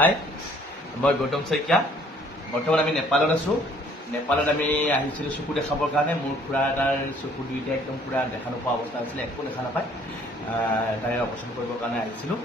হাই, মই গৌতম শইকীয়া। বৰ্তমান আমি নেপালত আছোঁ। নেপালত আমি আহিছিলোঁ চকু দেখাবৰ কাৰণে। মোৰ খুৰা এটাৰ চকু দুইটা একদম পুৰা দেখা নোপোৱা অৱস্থা হৈছিলে, একো দেখা নাপায়। তাৰে অপাৰেশ্যন কৰিবৰ কাৰণে আহিছিলোঁ।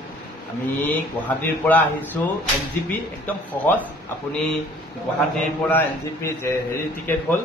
আমি গুৱাহাটীৰ পৰা আহিছোঁ NGP, একদম সহজ। আপুনি গুৱাহাটীৰ পৰা NGP হেৰি টিকেট হ'ল,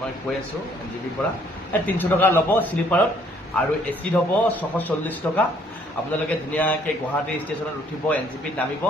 মই কৈ আছোঁ NGPৰ পৰা 300 টকা ল'ব শ্লিপাৰত, আৰু এচিত হ'ব 640 টকা। আপোনালোকে ধুনীয়াকৈ গুৱাহাটী ষ্টেচনত উঠিব, NGPত নামিব।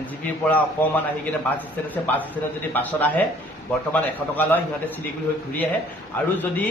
NGPৰ পৰা অকণমান আহি কিনে বাছ ষ্টেণ্ড আছে, বাছ ষ্টেণ্ডত যদি বাছত আহে বৰ্তমান 100 টকা লয়, সিহঁতে চিলিগুৰি হৈ ঘূৰি আহে। আৰু যদি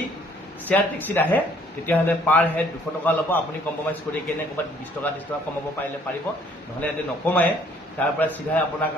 শ্বেয়াৰ টেক্সিত আহে তেতিয়াহ'লে পাৰ হেড 200 টকা ল'ব। আপুনি কম্প্ৰমাইজ কৰি কিনে ক'ৰবাত 20 টকা 30 টকা কমাব পাৰিলে পাৰিব, নহ'লে ইয়াতে নকমায়। তাৰ পৰা চিধাই আপোনাক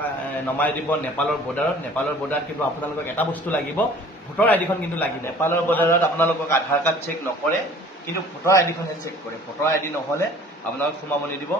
নমাই দিব নেপালৰ বৰ্ডাৰত। নেপালৰ বৰ্ডাৰত কিন্তু আপোনালোকক এটা বস্তু লাগিব, ভোটাৰ আইডিখন কিন্তু লাগিব। নেপালৰ বৰ্ডাৰত আপোনালোকক আধাৰ কাৰ্ড চেক নকৰে, কিন্তু ভোটাৰ আইডিখনহে চেক কৰে। ভোটাৰ আইডি নহ'লে আপোনালোক সোমাব নিদিব।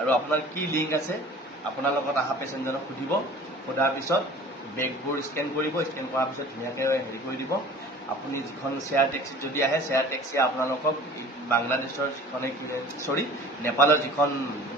আৰু আপোনাৰ কি লিংক আছে আপোনাৰ লগত অহা পেচেঞ্জাৰক সুধিব। সোধাৰ পিছত বেগবোৰ স্কেন কৰিব, স্কেন কৰাৰ পিছত ধুনীয়াকৈ হেৰি কৰি দিব। আপুনি যিখন শ্বেয়াৰ টেক্সিত যদি আহে, শ্বেয়াৰ টেক্সিয়ে আপোনালোকক বাংলাদেশৰ নেপালৰ যিখন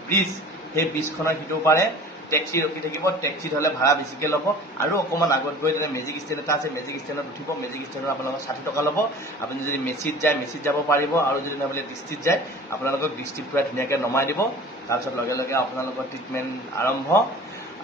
ব্ৰিজ, সেই ব্ৰিজখনৰ সিটো পাৰে টেক্সি ৰখি থাকিব। টেক্সিত হ'লে ভাড়া বেছিকৈ ল'ব। আৰু অকণমান আগত গৈ তেনে মেজিক ষ্টেণ্ড এটা আছে, মেজিক ষ্টেণ্ডত উঠিব। মেজিক ষ্টেণ্ডত আপোনালোকক 60 টকা ল'ব। আপুনি যদি মেচিত যায় মেচিত যাব পাৰিব, আৰু যদি নহ'লে দৃষ্টিত যায় আপোনালোকক দৃষ্টিত পূৰা ধুনীয়াকৈ নমাই দিব। তাৰপিছত লগে লগে আপোনালোকৰ ট্ৰিটমেণ্ট আৰম্ভ।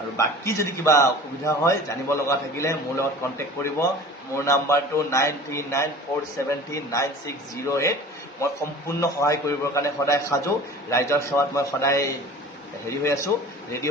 আৰু বাকী যদি কিবা অসুবিধা হয়, জানিব লগা থাকিলে মোৰ লগত কণ্টেক্ট কৰিব। মোৰ নাম্বাৰটো 9394709608। মই সম্পূৰ্ণ সহায় কৰিবৰ কাৰণে সদায় সাজু। ৰাইজৰ সেৱাত মই সদায় ৰেডি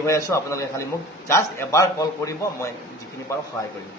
হৈ আছোঁ। আপোনালোকে খালি মোক জাষ্ট এবাৰ কল কৰিব, মই যিখিনি পাৰোঁ সহায় কৰিম।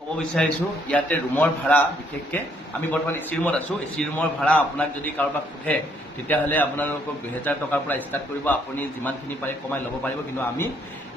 ক'ব বিচাৰিছোঁ ইয়াতে ৰুমৰ ভাড়া, বিশেষকৈ আমি বৰ্তমান AC ৰুমত আছোঁ। AC ৰুমৰ ভাড়া আপোনাক যদি কাৰোবাক সোধে তেতিয়াহ'লে আপোনালোকক 2000 টকাৰ পৰা ষ্টাৰ্ট কৰিব। আপুনি যিমানখিনি পাৰে কমাই ল'ব পাৰিব, কিন্তু আমি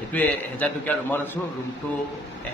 এইটোৱে 1000 টকীয়া ৰুমত আছোঁ। ৰুমটো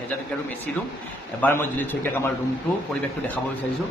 1000 টকীয়া ৰুম, AC ৰুম। এবাৰ মই জুলি শইকীয়াক আমাৰ ৰুমটো পৰিৱেশটো দেখাব দিছোঁ।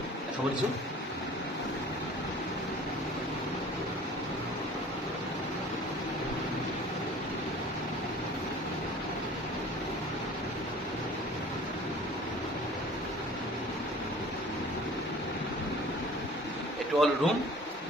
এইটো হ'ল ৰুম।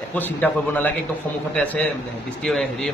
একো চিন্তা কৰিব নালাগে, একদম সন্মুখতে আছে,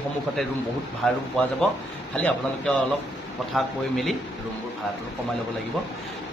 সন্মুখতে ৰুম, বহুত ভাড়া ৰুম পোৱা যাব। খালি আপোনালোকে অলপ কথা কৈ মেলি ৰুমবোৰ ভাড়াটো কমাই ল'ব লাগিব।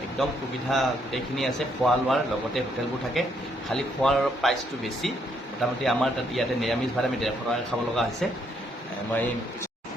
একদম সুবিধা গোটেইখিনি আছে, খোৱা লোৱাৰ লগতে হোটেলবোৰ থাকে। খালি খোৱাৰ প্ৰাইচটো বেছি। মোটামুটি আমাৰ তাত ইয়াতে নিৰামিষ ভাত আমি 150 টকা খাব লগা হৈছে।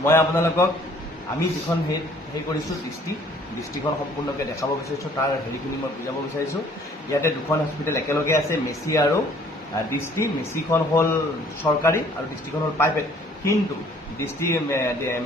মই আপোনালোকক আমি যিখন হেৰি কৰিছোঁ দৃষ্টিখন সম্পূৰ্ণকৈ দেখাব বিচাৰিছোঁ। তাৰ হেৰিখিনি মই বুজাব বিচাৰিছোঁ। ইয়াতে দুখন হস্পিটেল একেলগে আছে, মেচি আৰু দৃষ্টি। মেচিখন হ'ল চৰকাৰী আৰু দৃষ্টিখন হ'ল প্ৰাইভেট। কিন্তু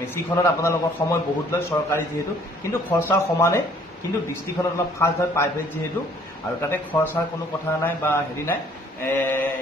মেচিখনত আপোনালোকৰ সময় বহুত লয়, চৰকাৰী যিহেতু, কিন্তু খৰচা সমানে। কিন্তু দৃষ্টিখনত অলপ ফাষ্ট হয়, প্ৰাইভেট যিহেতু, আৰু তাতে খৰচাৰ কোনো কথা নাই বা হেৰি নাই।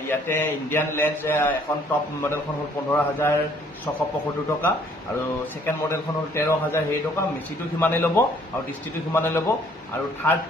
ইয়াতে ইণ্ডিয়ান লেন্স এখন টপ মডেলখন হ'ল 15,675 টকা, আৰু ছেকেণ্ড মডেলখন হ'ল 13,000 টকা। মেচিটো সিমানেই ল'ব আৰু দৃষ্টিটো সিমানেই ল'ব। আৰু থাৰ্ড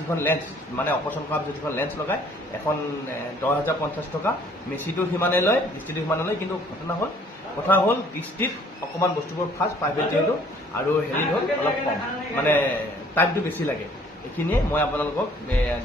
যিখন লেন্স, মানে অপাৰেশ্যন কৰাৰ পিছত যিখন লেন্স লগায়, এখন 10,050 টকা। মেচিটো সিমানেই লয়, দৃষ্টিটো সিমানেই লয়। কিন্তু কথা হ'ল দৃষ্টিত অকণমান বস্তুবোৰ ফাষ্ট, প্ৰাইভেট যিহেতু, আৰু হেৰি হ'ল অলপ কম, মানে টাইমটো বেছি লাগে। এইখিনিয়ে মই আপোনালোকক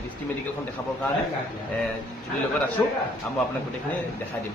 দৃষ্টি মেডিকেলখন দেখাবৰ কাৰণে জুলিৰ লগত আছোঁ। মই আপোনাক গোটেইখিনি দেখাই দিম।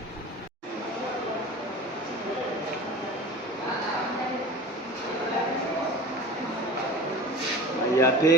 ইয়াতে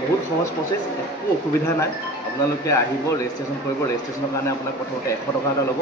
বহুত সহজ প্ৰচেছ, একো অসুবিধা নাই। আপোনালোকে আহিব, ৰেজিষ্ট্ৰেশ্যন কৰিব। ৰেজিষ্ট্ৰেশ্যনৰ কাৰণে আপোনাক প্ৰথমতে 100 টকা এটা ল'ব।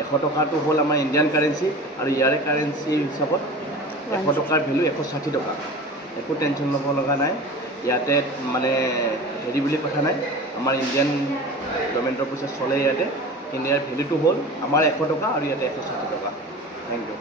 100 টকাটো হ'ল আমাৰ ইণ্ডিয়ান কাৰেঞ্চি, আৰু ইয়াৰে কাৰেঞ্চি হিচাপত 100 টকাৰ ভেলু 160 টকা। একো টেনশ্যন ল'ব লগা নাই। ইয়াতে মানে হেৰি বুলি কথা নাই, আমাৰ ইণ্ডিয়ান গভৰ্ণমেণ্টৰ পইচা চলে ইয়াতে। কিন্তু ইয়াৰ ভেলুটো হ'ল আমাৰ 100 টকা, আৰু ইয়াতে 160 টকা। Thank U.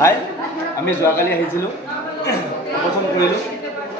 হাই, আমি যোৱাকালি আহিছিলোঁ, অপাৰেশ্যন কৰিলোঁ।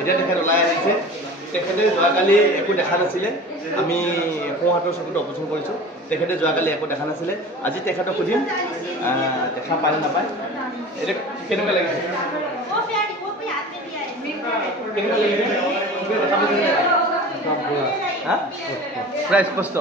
এতিয়া তেখেত ওলাই আহিছে। তেখেতে যোৱাকালি একো দেখা নাছিলে। আমি সোঁহাতৰ চকুটো অপাৰেশ্যন কৰিছোঁ। তেখেতে যোৱাকালি একো দেখা নাছিলে। আজি তেখেতক সুধিম দেখা পায় নে নাপায়। এতিয়া কেনেকুৱা লাগিছে? প্ৰায় স্পষ্ট।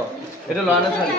এইটো ল'ৰা নে ছোৱালী?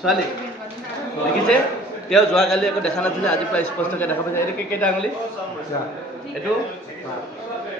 ছোৱালী দেখিছে? তেওঁ যোৱাকালি একো দেখা নাছিলে, আজি প্ৰায় স্পষ্টকৈ দেখা পাইছে। এইটো কেইটা আঙুলি? এইটো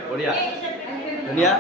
বঢ়িয়া, ধুনীয়া।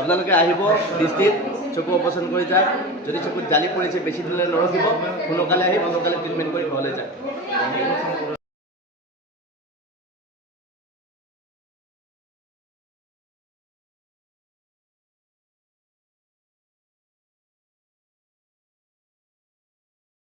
আপোনালোকে আহিব দৃষ্টিত, চকু অপাৰেশ্যন কৰি যাওক। যদি চকুত জালি পৰিছে বেছি দিনলৈ নৰখিব, সোনকালে আহি সোনকালে ট্ৰিটমেণ্ট কৰি ঘৰলৈ যাওক।